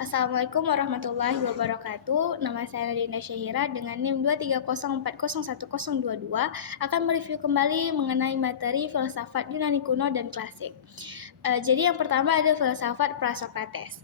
Assalamualaikum warahmatullahi wabarakatuh. Nama saya Nadina Syahira dengan NIM 230401022 akan mereview kembali mengenai materi filsafat Yunani kuno dan klasik. Jadi yang pertama ada filsafat Prasokrates.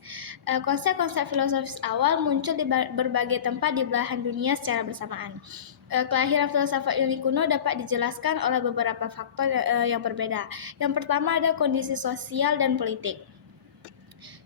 Konsep-konsep filosofis awal muncul di berbagai tempat di belahan dunia secara bersamaan. Kelahiran filsafat Yunani kuno dapat dijelaskan oleh beberapa faktor yang berbeda. Yang pertama ada kondisi sosial dan politik.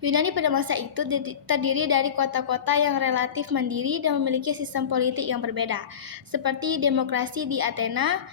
Yunani pada masa itu terdiri dari kota-kota yang relatif mandiri dan memiliki sistem politik yang berbeda. Seperti demokrasi di Athena,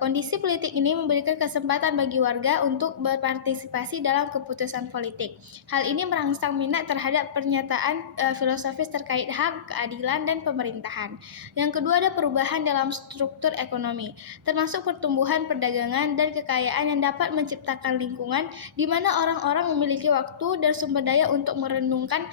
kondisi politik ini memberikan kesempatan bagi warga untuk berpartisipasi dalam keputusan politik. Hal ini merangsang minat terhadap pernyataan filosofis terkait hak, keadilan, dan pemerintahan. Yang kedua ada perubahan dalam struktur ekonomi, termasuk pertumbuhan perdagangan dan kekayaan yang dapat menciptakan lingkungan di mana orang-orang memiliki waktu dan sumber daya untuk merenungkan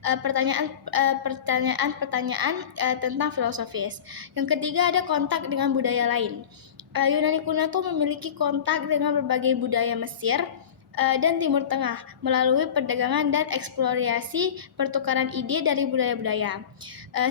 pertanyaan-pertanyaan tentang filosofis. Yang ketiga ada kontak dengan budaya lain. Yunani kuno itu memiliki kontak dengan berbagai budaya Mesir dan Timur Tengah melalui perdagangan dan eksplorasi pertukaran ide dari budaya-budaya.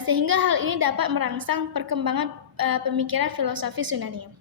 Sehingga hal ini dapat merangsang perkembangan pemikiran filosofis Yunani.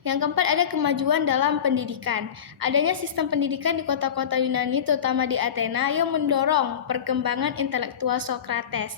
Yang keempat ada kemajuan dalam pendidikan. Adanya sistem pendidikan di kota-kota Yunani, terutama di Athena, yang mendorong perkembangan intelektual Sokrates.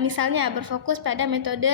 Misalnya berfokus pada metode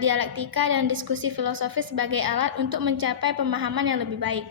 dialektika dan diskusi filosofis sebagai alat untuk mencapai pemahaman yang lebih baik.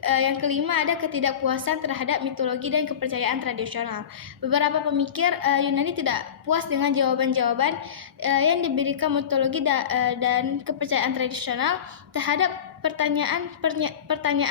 Yang kelima ada ketidakpuasan terhadap mitologi dan kepercayaan tradisional. Beberapa pemikir Yunani tidak puas dengan jawaban-jawaban yang diberikan mitologi dan kepercayaan tradisional terhadap pertanyaan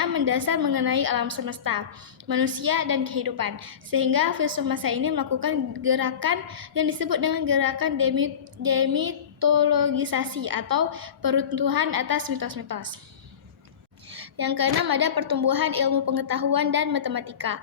mendasar mengenai alam semesta, manusia, dan kehidupan. Sehingga filsuf masa ini melakukan gerakan yang disebut dengan gerakan demitologisasi atau peruntuhan atas mitos-mitos. Yang keenam ada pertumbuhan ilmu pengetahuan dan matematika.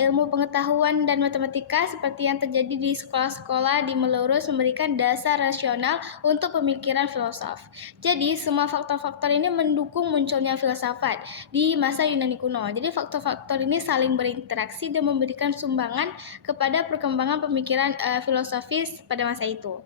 Ilmu pengetahuan dan matematika seperti yang terjadi di sekolah-sekolah di Melurus memberikan dasar rasional untuk pemikiran filosof. Jadi semua faktor-faktor ini mendukung munculnya filsafat di masa Yunani kuno. Jadi faktor-faktor ini saling berinteraksi dan memberikan sumbangan kepada perkembangan pemikiran filosofis pada masa itu.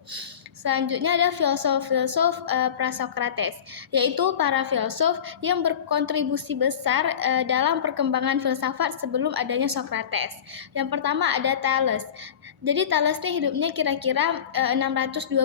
Selanjutnya ada filsuf-filsuf Prasokrates, yaitu para filsuf yang berkontribusi besar dalam perkembangan filsafat sebelum adanya Sokrates. Yang pertama ada Thales. Jadi Thales ini hidupnya kira-kira 624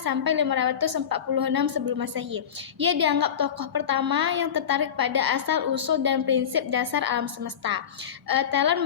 sampai 546 sebelum Masehi. Ia dianggap tokoh pertama yang tertarik pada asal-usul dan prinsip dasar alam semesta. Thales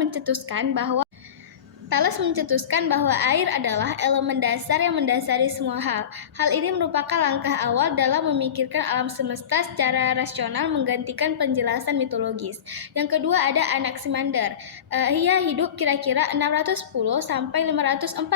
mencetuskan bahwa air adalah elemen dasar yang mendasari semua hal. Hal ini merupakan langkah awal dalam memikirkan alam semesta secara rasional menggantikan penjelasan mitologis. Yang kedua ada Anaximander. Ia hidup kira-kira 610 sampai 546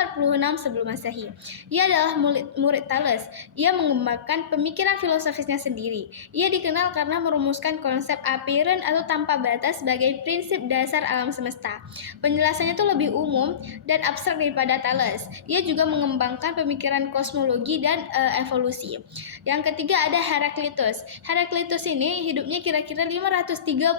sebelum Masehi. Ia adalah murid Thales. Ia mengembangkan pemikiran filosofisnya sendiri. Ia dikenal karena merumuskan konsep apeiron atau tanpa batas sebagai prinsip dasar alam semesta. Penjelasannya itu lebih umum dan abstrak daripada Thales. Ia juga mengembangkan pemikiran kosmologi dan evolusi. Yang ketiga ada Heraklitus. Heraklitus ini hidupnya kira-kira 535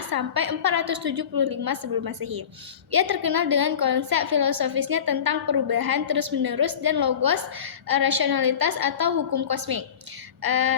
sampai 475 sebelum Masehi. Ia terkenal dengan konsep filosofisnya tentang perubahan terus-menerus dan logos, rasionalitas atau hukum kosmik.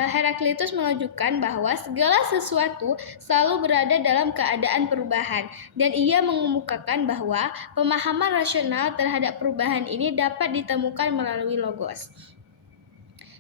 Heraklitus menunjukkan bahwa segala sesuatu selalu berada dalam keadaan perubahan, dan ia mengemukakan bahwa pemahaman rasional terhadap perubahan ini dapat ditemukan melalui logos.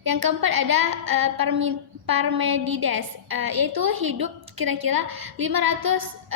Yang keempat ada Parmenides, yaitu hidup kira-kira 515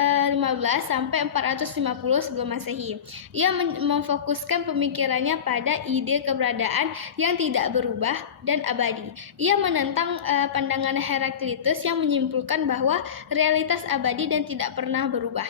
sampai 450 sebelum Masehi. Ia memfokuskan pemikirannya pada ide keberadaan yang tidak berubah dan abadi. Ia menentang pandangan Heraklitus yang menyimpulkan bahwa realitas abadi dan tidak pernah berubah.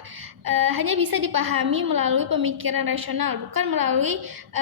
Hanya bisa dipahami melalui pemikiran rasional, bukan melalui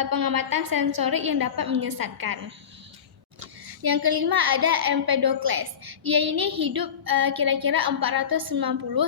pengamatan sensorik yang dapat menyesatkan. Yang kelima ada Empedokles. Ia ini hidup kira-kira 490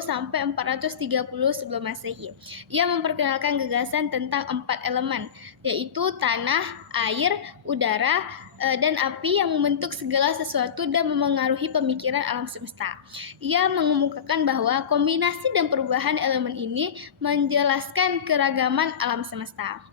sampai 430 sebelum Masehi. Ia memperkenalkan gagasan tentang 4 elemen, yaitu tanah, air, udara, dan api yang membentuk segala sesuatu dan memengaruhi pemikiran alam semesta. Ia mengemukakan bahwa kombinasi dan perubahan elemen ini menjelaskan keragaman alam semesta.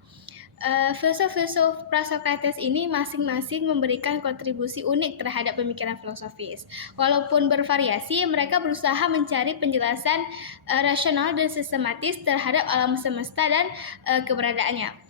Filsuf-filsuf Prasokrates ini masing-masing memberikan kontribusi unik terhadap pemikiran filosofis. Walaupun bervariasi, mereka berusaha mencari penjelasan rasional dan sistematis terhadap alam semesta dan keberadaannya.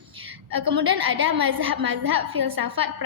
Kemudian ada mazhab-mazhab filsafat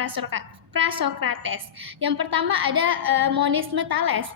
Prasokrates. Yang pertama ada monisme Thales,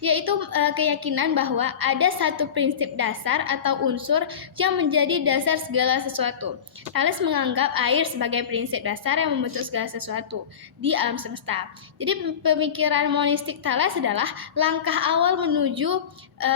yaitu keyakinan bahwa ada satu prinsip dasar atau unsur yang menjadi dasar segala sesuatu. Thales menganggap air sebagai prinsip dasar yang membentuk segala sesuatu di alam semesta. Jadi pemikiran monistik Thales adalah langkah awal menuju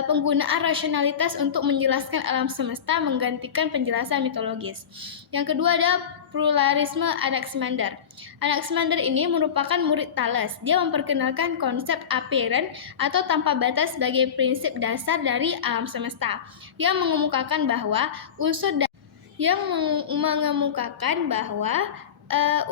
penggunaan rasionalitas untuk menjelaskan alam semesta menggantikan penjelasan mitologis. Yang kedua ada pluralisme Anaximander. Anaximander ini merupakan murid Thales. Dia memperkenalkan konsep apparent atau tanpa batas sebagai prinsip dasar dari alam semesta. Yang mengemukakan bahwa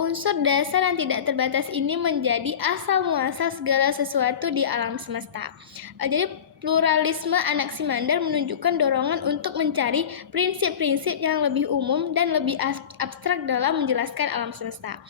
unsur dasar yang tidak terbatas ini menjadi asal muasal segala sesuatu di alam semesta. Jadi pluralisme Anaximander menunjukkan dorongan untuk mencari prinsip-prinsip yang lebih umum dan lebih abstrak dalam menjelaskan alam semesta.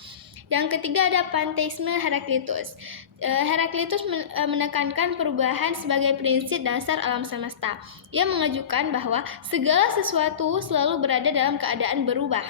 Yang ketiga ada panteisme Heraklitus. Heraklitus menekankan perubahan sebagai prinsip dasar alam semesta. Ia mengajukan bahwa segala sesuatu selalu berada dalam keadaan berubah.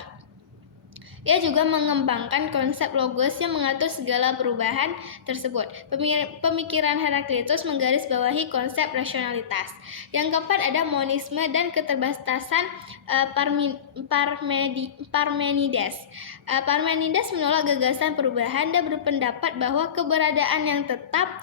Ia juga mengembangkan konsep logos yang mengatur segala perubahan tersebut. Pemikiran Heraklitus menggarisbawahi konsep rasionalitas. Yang keempat ada monisme dan keterbatasan Parmenides. Parmenides menolak gagasan perubahan dan berpendapat bahwa keberadaan yang tetap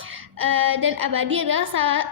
dan abadi adalah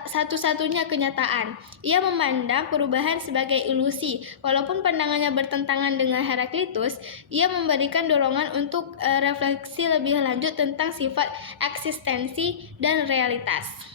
satu-satunya kenyataan. Ia memandang perubahan sebagai ilusi. Walaupun pandangannya bertentangan dengan Heraklitus, ia memberikan dorongan untuk refleksi lebih lanjut tentang sifat eksistensi dan realitas.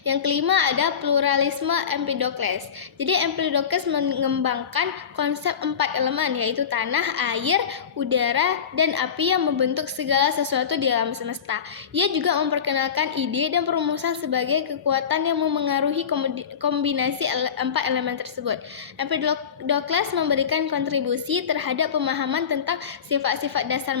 Yang kelima ada pluralisme Empedokles. Jadi Empedokles mengembangkan konsep 4 elemen, yaitu tanah, air, udara, dan api yang membentuk segala sesuatu di alam semesta. Ia juga memperkenalkan ide dan perumusan sebagai kekuatan yang memengaruhi kombinasi 4 elemen tersebut. Empedokles memberikan kontribusi terhadap pemahaman tentang sifat-sifat dasar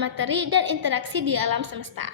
materi dan interaksi di alam semesta.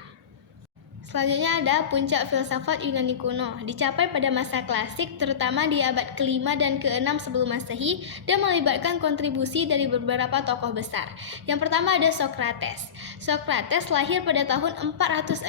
Selanjutnya ada puncak filsafat Yunani kuno, dicapai pada masa klasik terutama di abad ke-5 dan ke-6 sebelum Masehi dan melibatkan kontribusi dari beberapa tokoh besar. Yang pertama ada Socrates. Socrates lahir pada tahun 469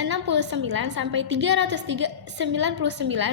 sampai 399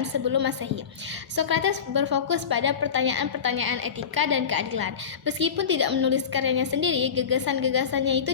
sebelum Masehi. Socrates berfokus pada pertanyaan-pertanyaan etika dan keadilan. Meskipun tidak menulis karyanya sendiri, gagasan-gagasannya itu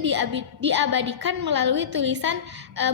diabadikan melalui tulisan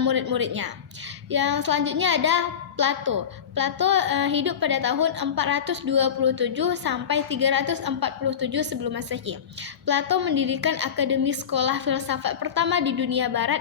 murid-muridnya. Yang selanjutnya ada Plato. Plato hidup pada tahun 427 sampai 347 sebelum Masehi. Plato mendirikan akademi sekolah filsafat pertama di dunia barat.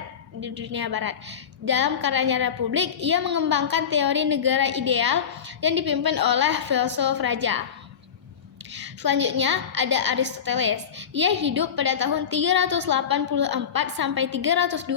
Dalam karyanya Republik, ia mengembangkan teori negara ideal yang dipimpin oleh filsuf raja. Selanjutnya ada Aristoteles. Ia hidup pada tahun 384 sampai 322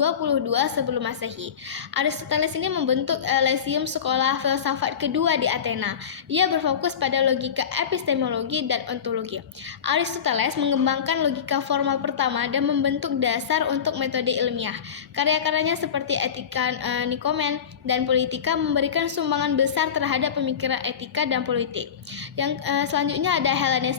sebelum Masehi. Aristoteles ini membentuk Lyceum, sekolah filsafat kedua di Athena. Ia berfokus pada logika epistemologi dan ontologi. Aristoteles mengembangkan logika formal pertama dan membentuk dasar untuk metode ilmiah. Karya-karyanya seperti Etika Nikomen dan Politika memberikan sumbangan besar terhadap pemikiran etika dan politik. Yang selanjutnya ada Hellenistik.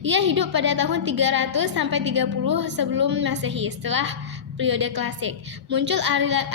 Ia hidup pada tahun 300 sampai 30 sebelum Masehi. Setelah periode klasik, muncul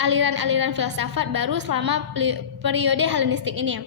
aliran-aliran filsafat baru selama periode Helenistik ini.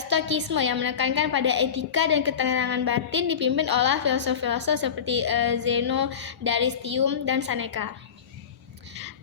Stokisme yang menekankan pada etika dan ketenangan batin dipimpin oleh filosof-filosof seperti Zeno, Aristium, dan Seneca.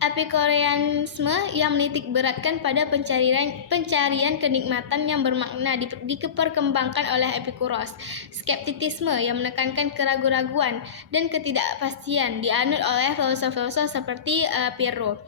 Epikureanisme yang menitik beratkan pada pencarian kenikmatan yang bermakna diperkembangkan oleh Epikuros. Skeptisisme yang menekankan keraguan-raguan dan ketidakpastian dianut oleh filosof-filosof seperti Pyrrho.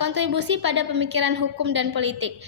Kontribusi pada pemikiran hukum dan politik.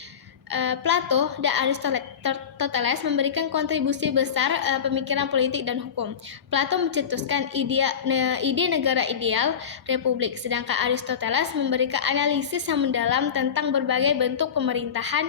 Plato dan Aristoteles memberikan kontribusi besar pemikiran politik dan hukum. Plato mencetuskan ide negara ideal, republik, sedangkan Aristoteles memberikan analisis yang mendalam tentang berbagai bentuk pemerintahan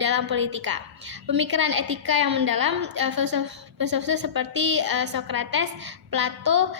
dalam politika. Pemikiran etika yang mendalam, filsuf seperti Socrates, Plato,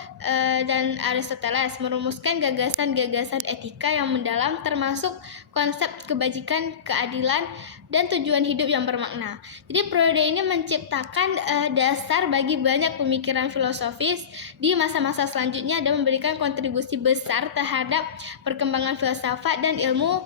dan Aristoteles merumuskan gagasan-gagasan etika yang mendalam termasuk konsep kebajikan, keadilan, dan tujuan hidup yang bermakna. Jadi periode ini menciptakan dasar bagi banyak pemikiran filosofis di masa-masa selanjutnya dan memberikan kontribusi besar terhadap perkembangan filsafat dan ilmu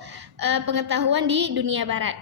pengetahuan di dunia barat.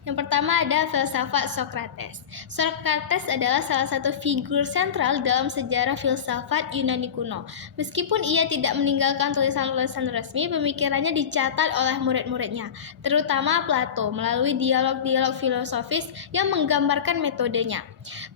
Yang pertama ada filsafat Socrates. Socrates adalah salah satu figur sentral dalam sejarah filsafat Yunani kuno. Meskipun ia tidak meninggalkan tulisan-tulisan resmi, pemikirannya dicatat oleh murid-muridnya, terutama Plato, melalui dialog-dialog filosofis yang menggambarkan metodenya.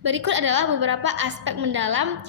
Berikut adalah beberapa aspek mendalam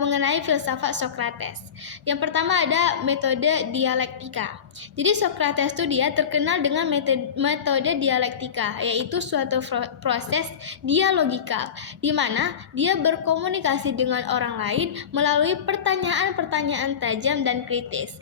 mengenai filsafat Socrates. Yang pertama ada metode dialektika. Jadi Socrates itu dia terkenal dengan metode dialektika, yaitu suatu proses dialogikal di mana dia berkomunikasi dengan orang lain melalui pertanyaan-pertanyaan tajam dan kritis.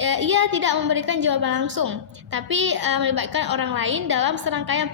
Ia tidak memberikan jawaban langsung, tapi melibatkan orang lain dalam serangkaian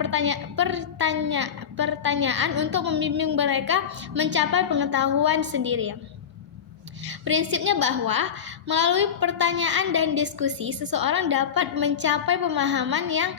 pertanyaan untuk membimbing mereka mencapai pengetahuan sendiri. Prinsipnya bahwa melalui pertanyaan dan diskusi, seseorang dapat mencapai pemahaman yang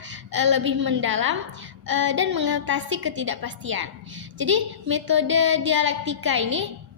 lebih mendalam dan mengatasi ketidakpastian. Jadi metode dialektika ini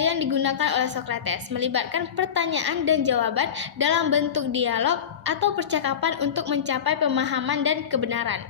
yang digunakan oleh Socrates melibatkan pertanyaan dan jawaban dalam bentuk dialog atau percakapan untuk mencapai pemahaman dan kebenaran.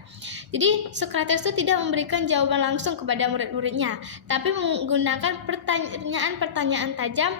Jadi Socrates itu tidak memberikan jawaban langsung kepada murid-muridnya, tapi menggunakan pertanyaan-pertanyaan tajam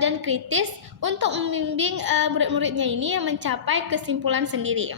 dan kritis untuk membimbing murid-muridnya ini mencapai kesimpulan sendiri.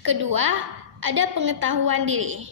Kedua, ada pengetahuan diri.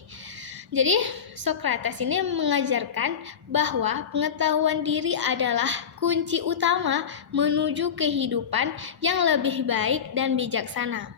Jadi Socrates ini mengajarkan bahwa pengetahuan diri adalah kunci utama menuju kehidupan yang lebih baik dan bijaksana.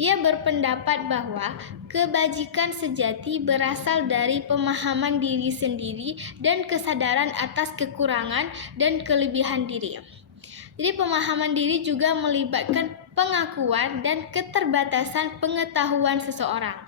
Ia berpendapat bahwa kebajikan sejati berasal dari pemahaman diri sendiri dan kesadaran atas kekurangan dan kelebihan diri. Jadi pemahaman diri juga melibatkan pengakuan dan keterbatasan pengetahuan seseorang.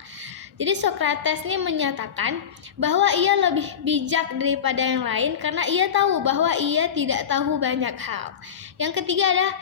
Jadi Socrates ini menyatakan bahwa ia lebih bijak daripada yang lain karena ia tahu bahwa ia tidak tahu banyak hal. Yang ketiga adalah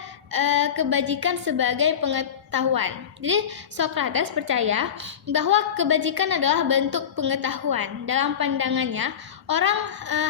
kebajikan sebagai pengetahuan. Jadi Socrates percaya bahwa kebajikan adalah bentuk pengetahuan. Dalam pandangannya, orang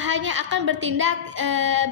hanya akan bertindak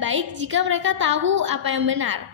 baik jika mereka tahu apa yang benar.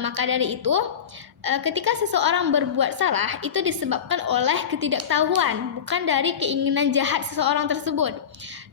Maka dari itu, ketika seseorang berbuat salah, itu disebabkan oleh ketidaktahuan, bukan dari keinginan jahat seseorang tersebut.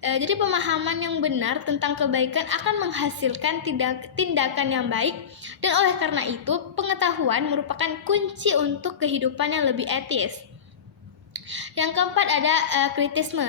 Jadi pemahaman yang benar tentang kebaikan akan menghasilkan tindakan yang baik, dan oleh karena itu pengetahuan merupakan kunci untuk kehidupan yang lebih etis. Yang keempat ada kritisme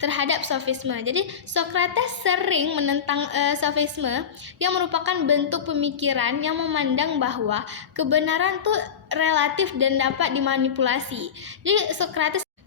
terhadap sofisme. Jadi Socrates sering menentang sofisme yang merupakan bentuk pemikiran yang memandang bahwa kebenaran itu relatif dan dapat dimanipulasi. Jadi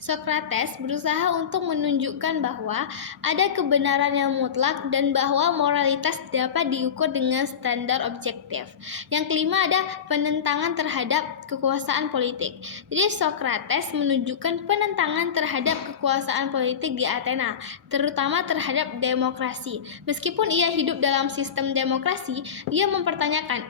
Socrates berusaha untuk menunjukkan bahwa ada kebenaran yang mutlak dan bahwa moralitas dapat diukur dengan standar objektif. Yang kelima ada penentangan terhadap kekuasaan politik. Jadi Socrates menunjukkan penentangan terhadap kekuasaan politik di Athena, terutama terhadap demokrasi. Meskipun ia hidup dalam sistem demokrasi, ia mempertanyakan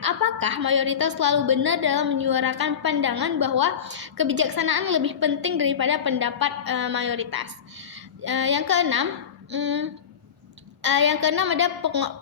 apakah mayoritas selalu benar dalam menyuarakan pandangan bahwa kebijaksanaan lebih penting daripada pendapat mayoritas. Yang keenam ada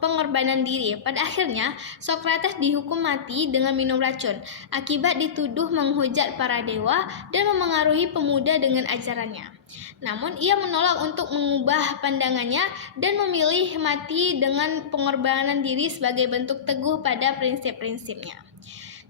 pengorbanan diri. Pada akhirnya Socrates dihukum mati dengan minum racun akibat dituduh menghujat para dewa dan memengaruhi pemuda dengan ajarannya. Namun ia menolak untuk mengubah pandangannya dan memilih mati dengan pengorbanan diri sebagai bentuk teguh pada prinsip-prinsipnya.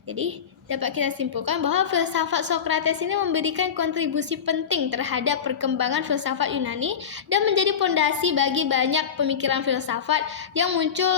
Jadi Dapat kita simpulkan bahwa filsafat Socrates ini memberikan kontribusi penting terhadap perkembangan filsafat Yunani dan menjadi pondasi bagi banyak pemikiran filsafat yang muncul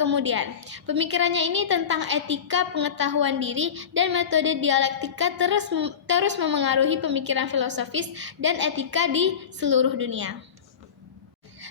kemudian. Pemikirannya ini tentang etika, pengetahuan diri, dan metode dialektika terus memengaruhi pemikiran filosofis dan etika di seluruh dunia.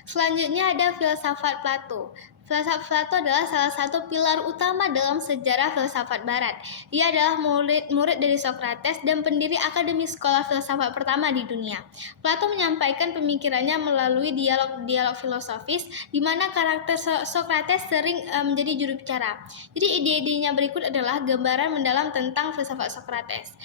Selanjutnya ada filsafat Plato. Filsafat Plato adalah salah satu pilar utama dalam sejarah filsafat barat. Ia adalah murid dari Socrates dan pendiri akademi sekolah filsafat pertama di dunia. Plato menyampaikan pemikirannya melalui dialog-dialog filosofis di mana karakter Socrates sering menjadi juru bicara. Jadi ide-idenya berikut adalah gambaran mendalam tentang filsafat Socrates.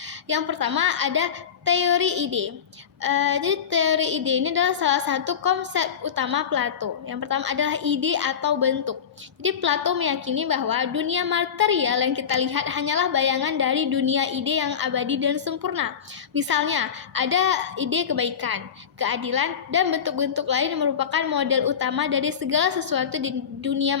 Yang pertama ada teori ide. Jadi teori ide ini adalah salah satu konsep utama Plato. Yang pertama adalah ide atau bentuk. Jadi Plato meyakini bahwa dunia material yang kita lihat hanyalah bayangan dari dunia ide yang abadi dan sempurna. Misalnya, ada ide kebaikan, keadilan, dan bentuk-bentuk lain yang merupakan model utama dari segala sesuatu di dunia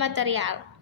material.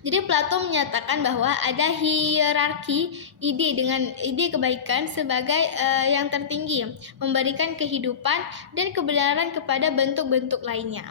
Jadi Plato menyatakan bahwa ada hierarki ide dengan ide kebaikan sebagai yang tertinggi, memberikan kehidupan dan kebenaran kepada bentuk-bentuk lainnya.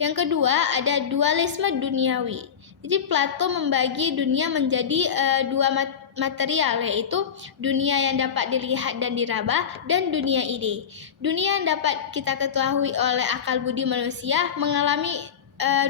Yang kedua ada dualisme duniawi. Jadi Plato membagi dunia menjadi dua material, yaitu dunia yang dapat dilihat dan diraba dan dunia ide. Dunia yang dapat kita ketahui oleh akal budi manusia mengalami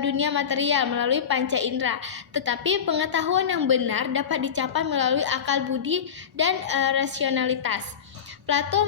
dunia material melalui panca indera, tetapi pengetahuan yang benar dapat dicapai melalui akal budi dan rasionalitas. Plato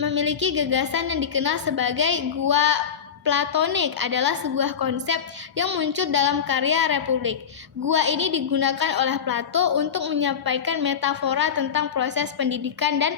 memiliki gagasan yang dikenal sebagai gua Platonik adalah sebuah konsep yang muncul dalam karya Republik. Gua ini digunakan oleh Plato untuk menyampaikan metafora tentang proses pendidikan dan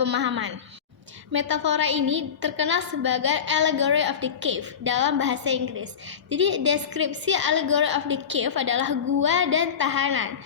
pemahaman. Metafora ini terkenal sebagai Allegory of the Cave dalam bahasa Inggris. Jadi deskripsi Allegory of the Cave adalah gua dan tahanan.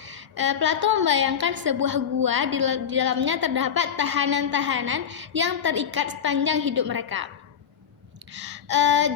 Plato membayangkan sebuah gua di dalamnya terdapat tahanan-tahanan yang terikat sepanjang hidup mereka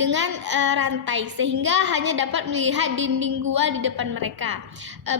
dengan rantai sehingga hanya dapat melihat dinding gua di depan mereka,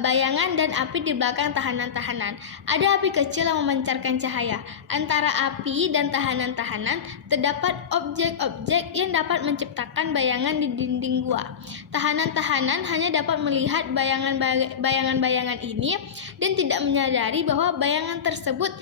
bayangan dan api di belakang tahanan-tahanan. Ada api kecil yang memancarkan cahaya. Antara api dan tahanan-tahanan terdapat objek-objek yang dapat menciptakan bayangan di dinding gua. Tahanan-tahanan hanya dapat melihat bayangan-bayangan ini dan tidak menyadari bahwa bayangan tersebut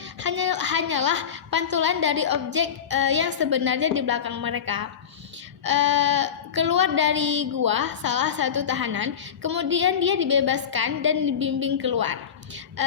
hanyalah pantulan dari objek yang sebenarnya di belakang mereka. Keluar dari gua salah satu tahanan, kemudian dia dibebaskan dan dibimbing keluar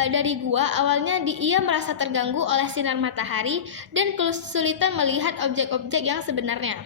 dari gua. Awalnya ia merasa terganggu oleh sinar matahari dan kesulitan melihat objek-objek yang sebenarnya.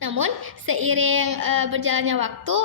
Namun, seiring berjalannya waktu,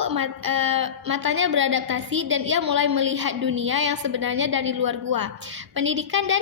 matanya beradaptasi dan ia mulai melihat dunia yang sebenarnya dari luar gua. Pendidikan dan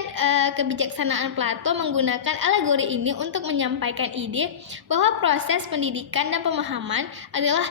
kebijaksanaan Plato menggunakan alegori ini untuk menyampaikan ide bahwa proses pendidikan dan pemahaman adalah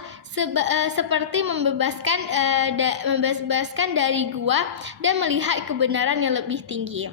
seperti membebaskan dari gua dan melihat kebenaran yang lebih tinggi.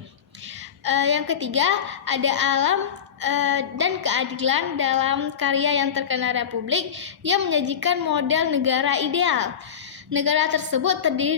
Yang ketiga, ada alam dan keadilan dalam karya yang terkenal Republik yang menyajikan model negara ideal. Negara tersebut terdiri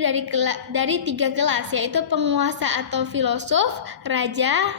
dari 3 kelas, yaitu penguasa atau filosof, raja,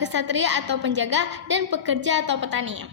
kesatria atau penjaga, dan pekerja atau petani.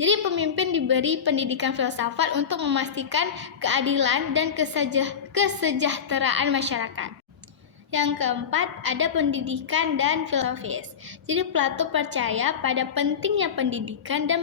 Jadi pemimpin diberi pendidikan filsafat untuk memastikan keadilan dan kesejahteraan masyarakat. Yang keempat, ada pendidikan dan filosofis. Jadi Plato percaya pada pentingnya pendidikan dan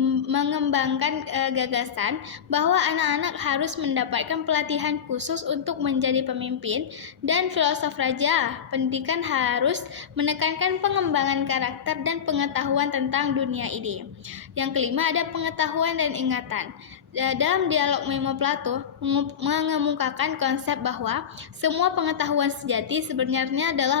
mengembangkan gagasan bahwa anak-anak harus mendapatkan pelatihan khusus untuk menjadi pemimpin, dan filosof raja. Pendidikan harus menekankan pengembangan karakter dan pengetahuan tentang dunia ide. Yang kelima, ada pengetahuan dan ingatan. Dalam dialog Memo, Plato mengemukakan konsep bahwa semua pengetahuan sejati sebenarnya adalah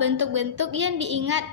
bentuk-bentuk yang diingat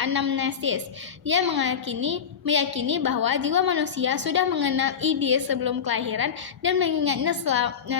anamnesis. Ia meyakini bahwa jiwa manusia sudah mengenal ide sebelum kelahiran dan mengingatnya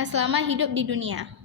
selama hidup di dunia.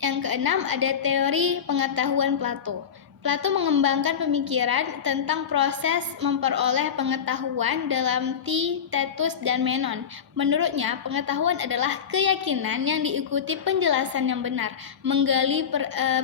Yang keenam, ada teori pengetahuan Plato. Plato mengembangkan pemikiran tentang proses memperoleh pengetahuan dalam Theaetetus dan Menon. Menurutnya, pengetahuan adalah keyakinan yang diikuti penjelasan yang benar, menggali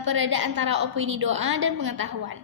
pereda antara opini doa dan pengetahuan.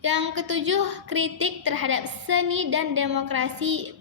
Yang ketujuh, kritik terhadap seni dan demokrasi.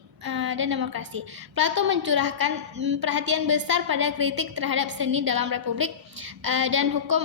Plato mencurahkan perhatian besar pada kritik terhadap seni dalam Republik dan hukum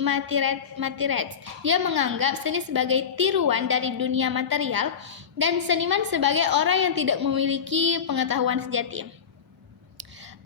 Matirets. Dia menganggap seni sebagai tiruan dari dunia material dan seniman sebagai orang yang tidak memiliki pengetahuan sejati.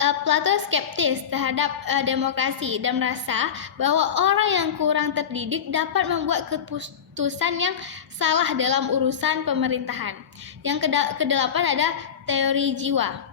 Plato skeptis terhadap demokrasi dan merasa bahwa orang yang kurang terdidik dapat membuat keputusan yang salah dalam urusan pemerintahan. Yang kedelapan ada teori jiwa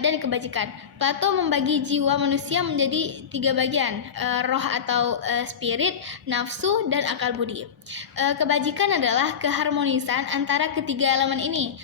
dan kebajikan. Plato membagi jiwa manusia menjadi 3 bagian, roh atau spirit, nafsu, dan akal budi. Kebajikan adalah keharmonisan antara ketiga elemen ini,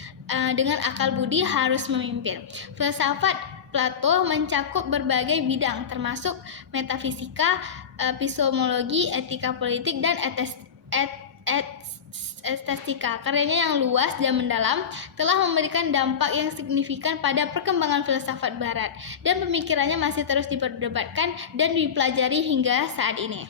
dengan akal budi harus memimpin. Filsafat Plato mencakup berbagai bidang, termasuk metafisika, epistemologi, etika politik, dan estetika. Karyanya yang luas dan mendalam telah memberikan dampak yang signifikan pada perkembangan filsafat Barat, dan pemikirannya masih terus diperdebatkan dan dipelajari hingga saat ini.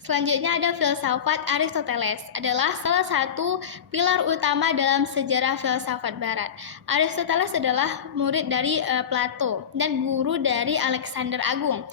Selanjutnya ada filsafat. Aristoteles adalah salah satu pilar utama dalam sejarah filsafat Barat. Aristoteles adalah murid dari Plato dan guru dari Alexander Agung.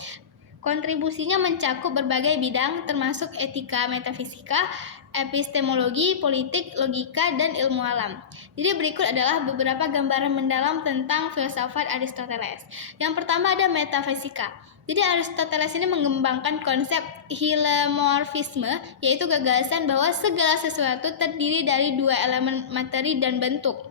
Kontribusinya mencakup berbagai bidang termasuk etika, metafisika, epistemologi, politik, logika, dan ilmu alam. Jadi berikut adalah beberapa gambaran mendalam tentang filsafat Aristoteles. Yang pertama ada metafisika. Jadi Aristoteles ini mengembangkan konsep hilemorfisme, yaitu gagasan bahwa segala sesuatu terdiri dari 2 elemen, materi dan bentuk.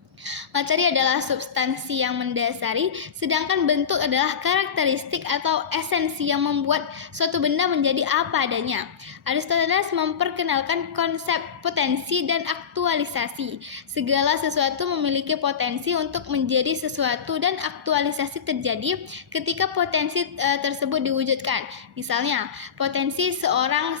Materi adalah substansi yang mendasari, sedangkan bentuk adalah karakteristik atau esensi yang membuat suatu benda menjadi apa adanya. Aristoteles memperkenalkan konsep potensi dan aktualisasi. Segala sesuatu memiliki potensi untuk menjadi sesuatu dan aktualisasi terjadi ketika potensi tersebut diwujudkan. Misalnya, potensi seorang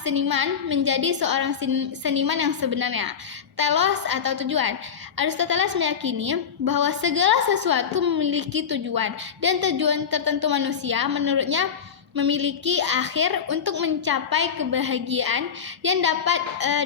seniman menjadi seorang seniman yang sebenarnya. Telos atau tujuan. Aristoteles meyakini bahwa segala sesuatu memiliki tujuan, dan tujuan tertentu manusia menurutnya memiliki akhir untuk mencapai kebahagiaan yang dapat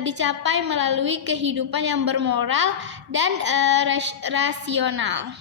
dicapai melalui kehidupan yang bermoral dan rasional.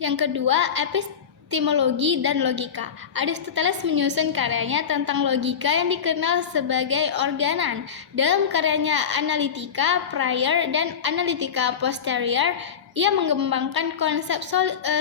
Yang kedua, epistemologi dan logika. Aristoteles menyusun karyanya tentang logika yang dikenal sebagai organon. Dalam karyanya Analytica Prior dan Analytica Posterior, ia mengembangkan konsep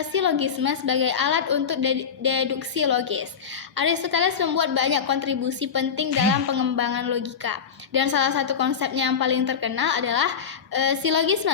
silogisme sebagai alat untuk deduksi logis. Aristoteles membuat banyak kontribusi penting dalam pengembangan logika, dan salah satu konsepnya yang paling terkenal adalah silogisme.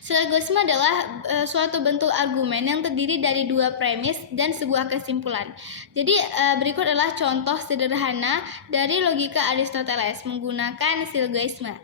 Silogisme adalah suatu bentuk argumen yang terdiri dari 2 premis dan sebuah kesimpulan. Jadi berikut adalah contoh sederhana dari logika Aristoteles menggunakan silogisme.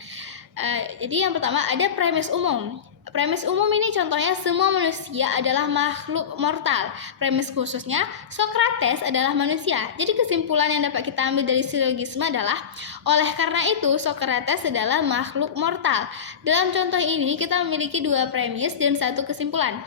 Jadi yang pertama ada premis umum. Premis umum ini contohnya semua manusia adalah makhluk mortal. Premis khususnya Socrates adalah manusia. Jadi kesimpulan yang dapat kita ambil dari silogisme adalah oleh karena itu Socrates adalah makhluk mortal. Dalam contoh ini kita memiliki 2 premis dan 1 kesimpulan.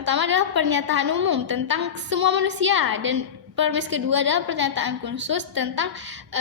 Pertama adalah pernyataan umum tentang semua manusia, dan premis kedua adalah pernyataan khusus tentang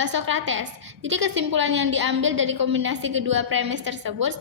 Socrates. Jadi kesimpulan yang diambil dari kombinasi kedua premis tersebut,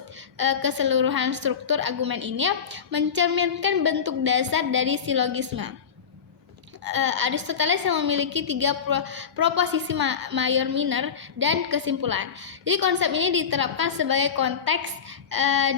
keseluruhan struktur argumen ini mencerminkan bentuk dasar dari silogisme. Aristoteles yang memiliki 3 proposisi mayor, minor, dan kesimpulan. Jadi konsep ini diterapkan sebagai konteks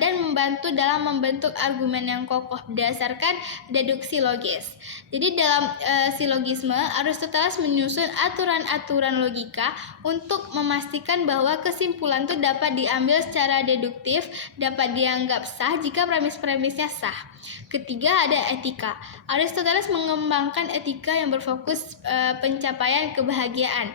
dan membantu dalam membentuk argumen yang kokoh berdasarkan deduksi logis. Jadi dalam silogisme, Aristoteles menyusun aturan-aturan logika untuk memastikan bahwa kesimpulan itu dapat diambil secara deduktif, dapat dianggap sah jika premis-premisnya sah. Ketiga ada etika. Aristoteles mengembangkan etika yang berfokus pencapaian kebahagiaan.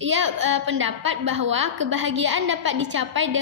Ia pendapat bahwa kebahagiaan dapat dicapai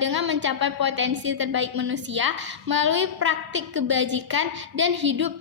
dengan mencapai potensi terbaik manusia melalui praktik kebajikan dan hidup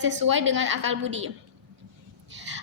sesuai dengan akal budi.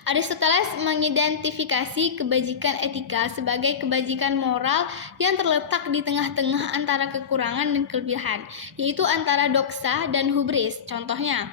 Aristoteles mengidentifikasi kebajikan etika sebagai kebajikan moral yang terletak di tengah-tengah antara kekurangan dan kelebihan, yaitu antara doxa dan hubris. Contohnya,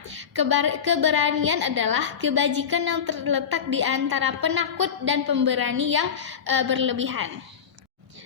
keberanian adalah kebajikan yang terletak di antara penakut dan pemberani yang berlebihan.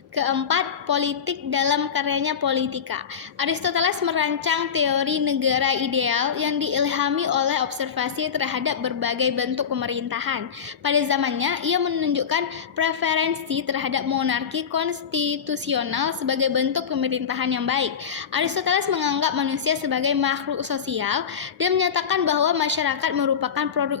Keempat, politik dalam karyanya Politika. Aristoteles merancang teori negara ideal yang diilhami oleh observasi terhadap berbagai bentuk pemerintahan. Pada zamannya, ia menunjukkan preferensi terhadap monarki konstitusional sebagai bentuk pemerintahan yang baik. Aristoteles menganggap manusia sebagai makhluk sosial dan menyatakan bahwa masyarakat merupakan produk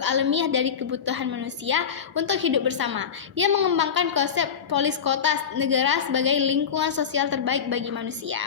alamiah dari kebutuhan manusia untuk hidup bersama. Ia mengembangkan konsep polis kota negara sebagai lingkungan sosial terbaik bagi manusia.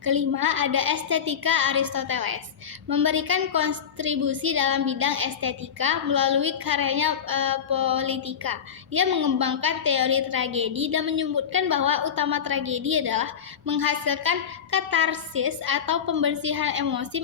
Kelima, ada estetika Aristoteles. Memberikan kontribusi dalam bidang estetika melalui karyanya Politika. Ia mengembangkan teori tragedi dan menyebutkan bahwa utama tragedi adalah menghasilkan katarsis atau pembersihan emosi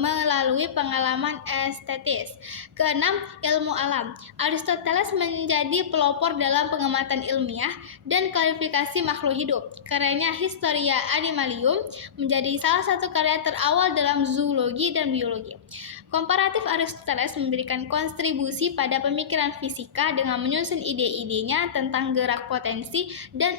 melalui pengalaman estetis. Keenam, ilmu alam. Aristoteles menjadi pelopor dalam pengamatan ilmiah dan klasifikasi makhluk hidup. Karyanya Historia Animalium menjadi salah satu karya terawal dalam zoologi dan biologi. Komparatif Aristoteles memberikan kontribusi pada pemikiran fisika dengan menyusun ide-idenya tentang gerak potensi dan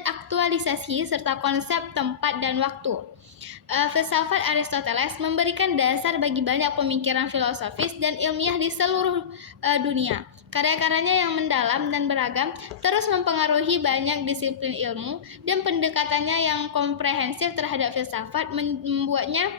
aktualisasi serta konsep tempat dan waktu. Filsafat Aristoteles memberikan dasar bagi banyak pemikiran filosofis dan ilmiah di seluruh dunia. Karya-karyanya yang mendalam dan beragam terus mempengaruhi banyak disiplin ilmu, dan pendekatannya yang komprehensif terhadap filsafat membuatnya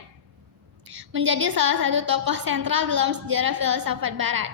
menjadi salah satu tokoh sentral dalam sejarah filsafat Barat.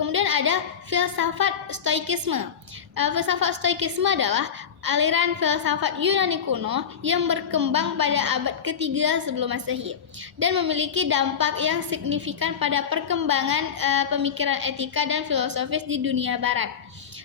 Kemudian ada filsafat Stoikisme. Filsafat Stoikisme adalah aliran filsafat Yunani kuno yang berkembang pada abad ketiga sebelum Masehi dan memiliki dampak yang signifikan pada perkembangan pemikiran etika dan filosofis di dunia barat.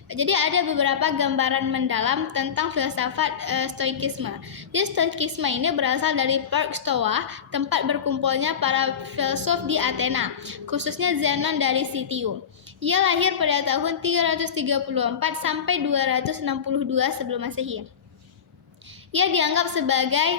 Jadi ada beberapa gambaran mendalam tentang filsafat Stoikisme. Jadi Stoikisme ini berasal dari Park Stoa, tempat berkumpulnya para filsuf di Athena, khususnya Zenon dari Citium. Ia lahir pada tahun 334 sampai 262 sebelum Masehi. Ia dianggap sebagai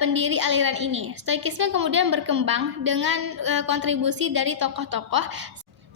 pendiri aliran ini. Stoikisme kemudian berkembang dengan kontribusi dari tokoh-tokoh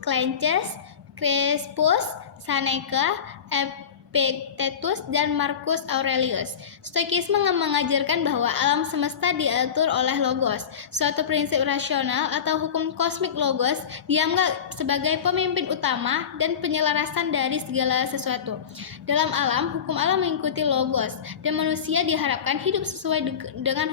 Cleanthes, Crispus, Seneca, Epictetus, dan Marcus Aurelius. Stoikisme mengajarkan bahwa alam semesta diatur oleh logos, suatu prinsip rasional atau hukum kosmik. Logos dianggap sebagai pemimpin utama dan penyelarasan dari segala sesuatu. Dalam alam, hukum alam mengikuti logos, dan manusia diharapkan hidup sesuai dengan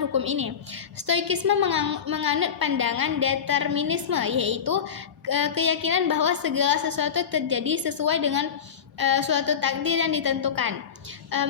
hukum ini. Stoikisme menganut pandangan determinisme, yaitu keyakinan bahwa segala sesuatu terjadi sesuai dengan suatu takdir yang ditentukan.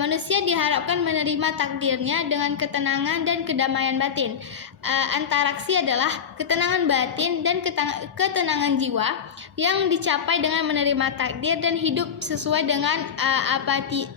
Manusia diharapkan menerima takdirnya dengan ketenangan dan kedamaian batin. Antaraksi adalah ketenangan batin dan ketenangan jiwa yang dicapai dengan menerima takdir dan hidup sesuai dengan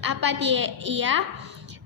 apatia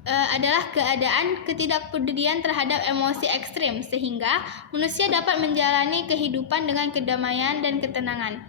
adalah keadaan ketidakpedulian terhadap emosi ekstrim, sehingga manusia dapat menjalani kehidupan dengan kedamaian dan ketenangan.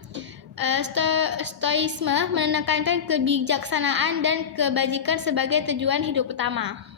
Stoisme menekankan kebijaksanaan dan kebajikan sebagai tujuan hidup utama.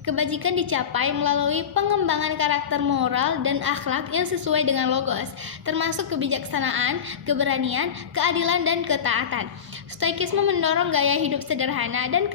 Kebajikan dicapai melalui pengembangan karakter moral dan akhlak yang sesuai dengan logos, termasuk kebijaksanaan, keberanian, keadilan, dan ketaatan. Stoikisme mendorong gaya hidup sederhana dan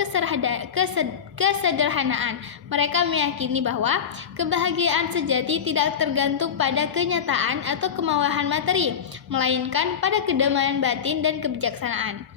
kesederhanaan. Mereka meyakini bahwa kebahagiaan sejati tidak tergantung pada kenyataan atau kemauan materi, melainkan pada kedamaian batin dan kebijaksanaan.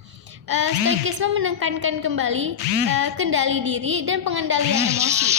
Stoikisme menekankan kendali diri dan pengendalian emosi.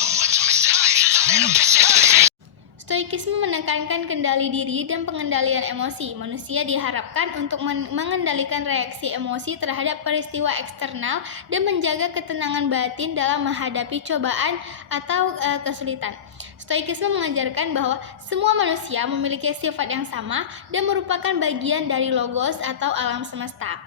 Stoikisme menekankan kendali diri dan pengendalian emosi. Manusia diharapkan untuk mengendalikan reaksi emosi terhadap peristiwa eksternal dan menjaga ketenangan batin dalam menghadapi cobaan atau kesulitan. Stoikisme mengajarkan bahwa semua manusia memiliki sifat yang sama dan merupakan bagian dari logos atau alam semesta.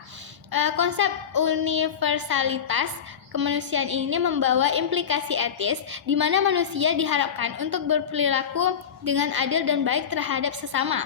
Konsep universalitas kemanusiaan ini membawa implikasi etis di mana manusia diharapkan untuk berperilaku dengan adil dan baik terhadap sesama.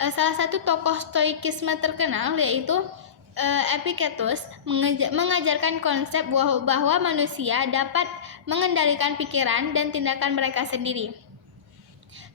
Salah satu tokoh stoikisme terkenal yaitu Epictetus mengajarkan konsep bahwa manusia dapat mengendalikan pikiran dan tindakan mereka sendiri.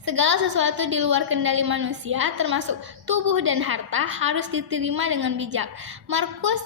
Segala sesuatu di luar kendali manusia, termasuk tubuh dan harta, harus diterima dengan bijak. Marcus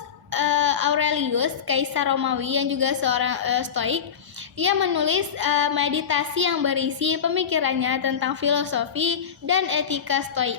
Aurelius, kaisar Romawi yang juga seorang stoik, ia menulis meditasi yang berisi pemikirannya tentang filosofi dan etika stoik.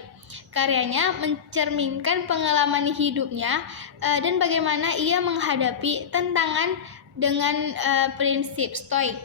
Karyanya mencerminkan pengalaman hidupnya dan bagaimana ia menghadapi tantangan dengan prinsip stoik.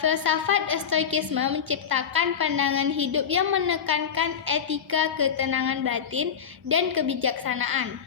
Filsafat stoikisme menciptakan pandangan hidup yang menekankan etika, ketenangan batin, dan kebijaksanaan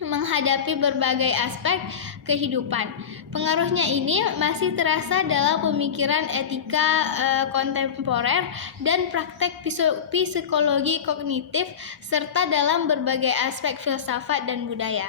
menghadapi berbagai aspek kehidupan. Pengaruhnya ini masih terasa dalam pemikiran etika kontemporer dan praktek psikologi kognitif serta dalam berbagai aspek filsafat dan budaya.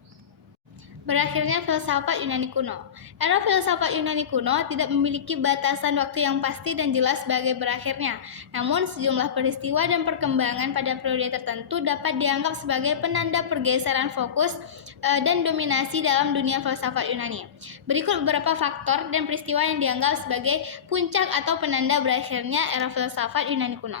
Berakhirnya filsafat Yunani kuno. Era filsafat Yunani kuno tidak memiliki batasan waktu yang pasti dan jelas sebagai berakhirnya. Namun, sejumlah peristiwa dan perkembangan pada periode tertentu dapat dianggap sebagai penanda pergeseran fokus dan dominasi dalam dunia filsafat Yunani. Berikut beberapa faktor dan peristiwa yang dianggap sebagai puncak atau penanda berakhirnya era filsafat Yunani kuno.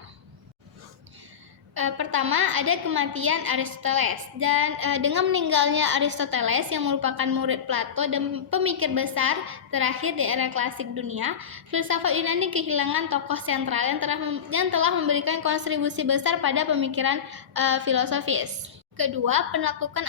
Pertama, ada kematian Aristoteles dan dengan meninggalnya Aristoteles yang merupakan murid Plato dan pemikir besar terakhir di era klasik dunia, filsafat Yunani kehilangan tokoh sentral yang telah memberikan kontribusi besar pada pemikiran filosofis. Kedua, penaklukan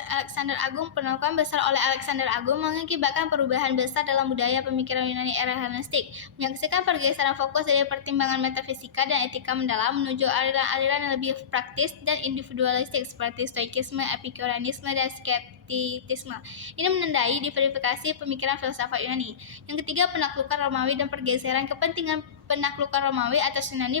Alexander Agung. Penaklukan besar oleh Alexander Agung mengakibatkan perubahan besar dalam budaya pemikiran Yunani era Helenistik, menyaksikan pergeseran fokus dari pertimbangan metafisika dan etika mendalam menuju aliran-aliran yang lebih praktis dan individualistik seperti Stoikisme, Epikureanisme, dan Skeptisisme. Ini menandai diversifikasi pemikiran filsafat Yunani. Yang ketiga, penaklukan Romawi dan pergeseran kepentingan penaklukan Romawi atas Yunani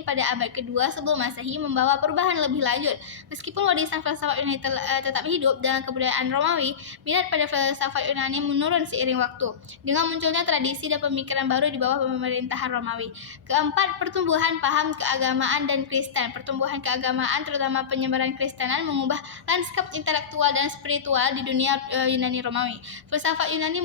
pada abad kedua sebelum Masehi membawa perubahan lebih lanjut. Meskipun warisan filsafat Yunani tetap hidup dalam kebudayaan Romawi, minat pada filsafat Yunani menurun seiring waktu dengan munculnya tradisi dan pemikiran baru di bawah pemerintahan Romawi. Keempat, pertumbuhan paham keagamaan dan Kristen. Pertumbuhan keagamaan, terutama penyebaran Kristenan, mengubah lanskap intelektual dan spiritual di dunia Yunani Romawi. Filsafat Yunani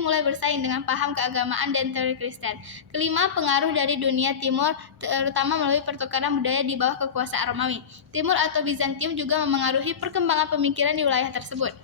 mulai bersaing dengan paham keagamaan dan teori Kristen. Kelima, pengaruh dari dunia Timur, terutama melalui pertukaran budaya di bawah kekuasaan Romawi. Timur atau Bizantium juga memengaruhi perkembangan pemikiran di wilayah tersebut.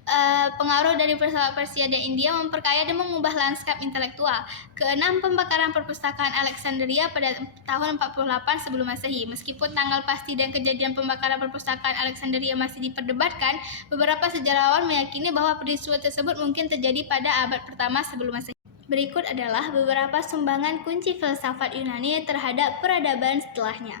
Pengaruh dari Persia dan India memperkaya dan mengubah lanskap intelektual. Keenam, pembakaran perpustakaan Alexandria pada tahun 48 sebelum Masehi. Meskipun tanggal pasti dan kejadian pembakaran perpustakaan Alexandria masih diperdebatkan, beberapa sejarawan meyakini bahwa peristiwa tersebut mungkin terjadi pada abad pertama sebelum Masehi. Berikut adalah beberapa sumbangan kunci filsafat Yunani terhadap peradaban setelahnya.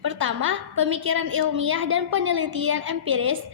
Pertama, pemikiran ilmiah dan penelitian empiris,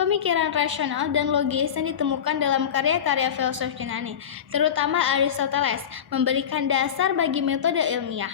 pemikiran rasional dan logis yang ditemukan dalam karya-karya filsuf Yunani, terutama Aristoteles, memberikan dasar bagi metode ilmiah.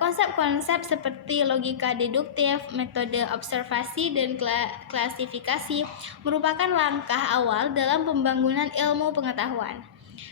Konsep-konsep seperti logika deduktif, metode observasi, dan klasifikasi merupakan langkah awal dalam pembangunan ilmu pengetahuan.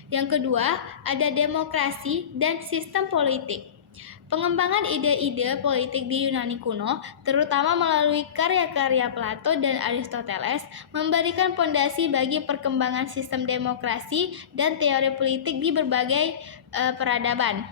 Yang kedua, ada demokrasi dan sistem politik. Pengembangan ide-ide politik di Yunani kuno, terutama melalui karya-karya Plato dan Aristoteles, memberikan fondasi bagi perkembangan sistem demokrasi dan teori politik di berbagai peradaban.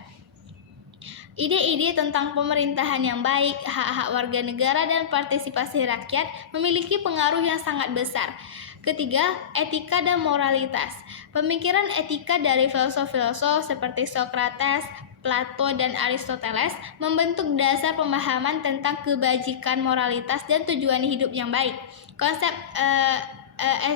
Ide-ide tentang pemerintahan yang baik, hak-hak warga negara, dan partisipasi rakyat memiliki pengaruh yang sangat besar. Ketiga, etika dan moralitas. Pemikiran etika dari filosof-filosof seperti Socrates, Plato, dan Aristoteles membentuk dasar pemahaman tentang kebajikan, moralitas, dan tujuan hidup yang baik. Konsep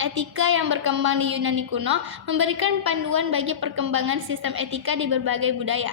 etika yang berkembang di Yunani kuno memberikan panduan bagi perkembangan sistem etika di berbagai budaya.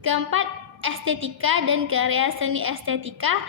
Keempat, estetika dan karya seni estetika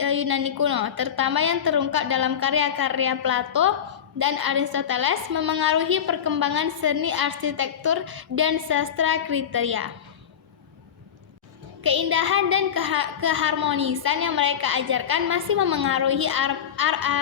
Yunani kuno, terutama yang terungkap dalam karya-karya Plato dan Aristoteles, memengaruhi perkembangan seni arsitektur dan sastra kriteria. Keindahan dan keharmonisan yang mereka ajarkan masih memengaruhi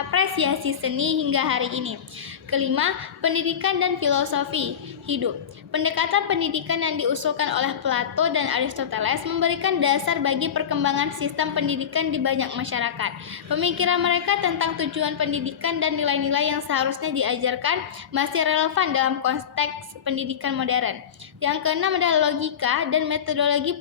apresiasi seni hingga hari ini. Kelima, pendidikan dan filosofi hidup. Pendekatan pendidikan yang diusulkan oleh Plato dan Aristoteles memberikan dasar bagi perkembangan sistem pendidikan di banyak masyarakat. Pemikiran mereka tentang tujuan pendidikan dan nilai-nilai yang seharusnya diajarkan masih relevan dalam konteks pendidikan modern. Yang keenam adalah logika dan metodologi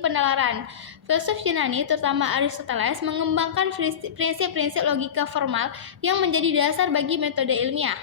penalaran. Filsuf Yunani, terutama Aristoteles, mengembangkan prinsip-prinsip logika formal yang menjadi dasar bagi metode ilmiah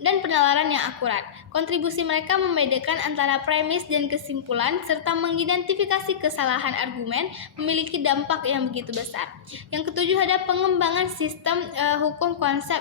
dan penalaran yang akurat. Kontribusi mereka membedakan antara premis dan kesimpulan, serta mengidentifikasi kesalahan argumen memiliki dampak yang begitu besar. Yang ketujuh ada pengembangan sistem hukum. Konsep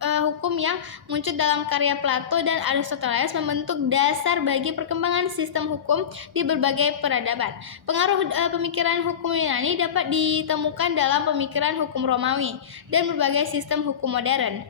hukum yang muncul dalam karya Plato dan Aristoteles membentuk dasar bagi perkembangan sistem hukum di berbagai peradaban. Pengaruh pemikiran hukum Yunani dapat ditemukan dalam pemikiran hukum Romawi dan berbagai sistem hukum modern.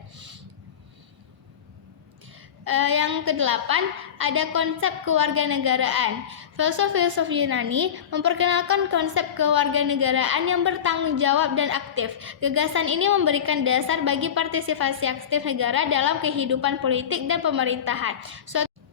Yang kedelapan, ada konsep kewarganegaraan. Filsuf-filsuf Yunani memperkenalkan konsep kewarganegaraan yang bertanggung jawab dan aktif. Gagasan ini memberikan dasar bagi partisipasi aktif negara dalam kehidupan politik dan pemerintahan.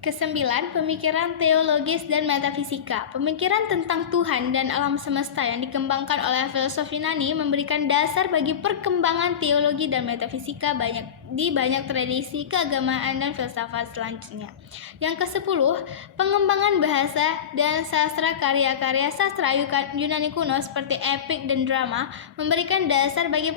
Kesembilan, pemikiran teologis dan metafisika. Pemikiran tentang Tuhan dan alam semesta yang dikembangkan oleh filsuf Yunani memberikan dasar bagi perkembangan teologi dan metafisika di banyak tradisi keagamaan dan filsafat selanjutnya. Yang kesepuluh, pengembangan bahasa dan sastra. Karya-karya sastra Yunani kuno seperti epik dan drama memberikan dasar bagi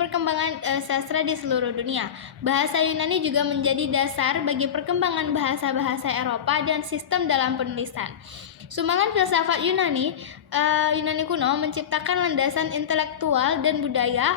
perkembangan sastra di seluruh dunia. Bahasa Yunani juga menjadi dasar bagi perkembangan bahasa-bahasa Eropa dan sistem dalam penulisan. Sumbangan filsafat Yunani kuno menciptakan landasan intelektual dan budaya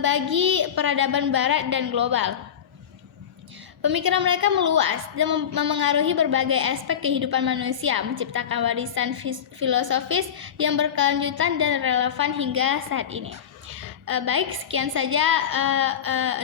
bagi peradaban barat dan global. Pemikiran mereka meluas dan memengaruhi berbagai aspek kehidupan manusia, menciptakan warisan filosofis yang berkelanjutan dan relevan hingga saat ini. Baik, sekian saja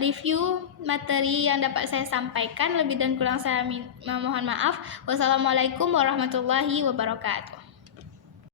review materi yang dapat saya sampaikan. Lebih dan kurang saya mohon maaf. Wassalamualaikum warahmatullahi wabarakatuh.